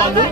వాళ్ళు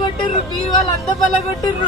కొట్టిర్రు, బీరువాళ్ళు అంతా పల్ల కొట్టిర్రు,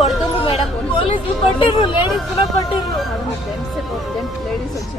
కొడుతుండ్రు మేడం, పోలీసులు కొట్టిర్రు, లేడీస్ కూడా కొట్టిర్రు.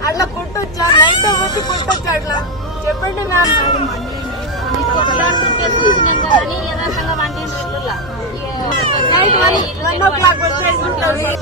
అట్లా కొట్టొచ్చా? నైట్ వచ్చి కొట్టొచ్చా? అట్లా చెప్పండి.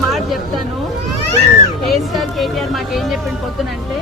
మాట చెప్తాను. కేసీఆర్ మాకేం చెప్పింది పొద్దునంటే,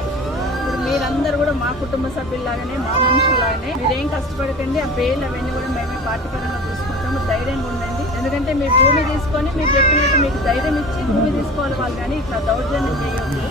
ఇప్పుడు మీరందరూ కూడా మా కుటుంబ సభ్యుల్లాగానే, మా మనుషుల్లాగానే మీరేం కష్టపడకండి, ఆ పేర్లు అవన్నీ కూడా మేమే పార్టీ పరంగా చూసుకుంటాము, ధైర్యంగా ఉండండి. ఎందుకంటే మీరు భూమి తీసుకొని మీరు చెప్పినట్టు మీకు ధైర్యం ఇచ్చి భూమి తీసుకోవాలి వాళ్ళు, కానీ ఇట్లా దౌర్జన్యం చేయొద్దు.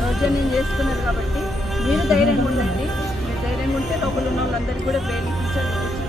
దౌర్జన్యం చేస్తున్నారు కాబట్టి మీరు ధైర్యంగా ఉండండి. మీరు ధైర్యంగా ఉంటే లోపల ఉన్న వాళ్ళందరికీ కూడా పేర్లు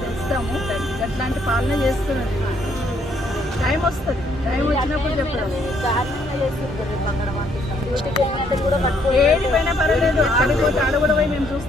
తెలుస్తాము. అట్లాంటి పాలన చేస్తున్నారు. టైం వస్తుంది, టైం వచ్చినప్పుడు చెప్పడం. ఏడిపోయినా పర్వాలేదు, ఆడిపోతే ఆడ కూడా పోయి మేము చూస్తాం.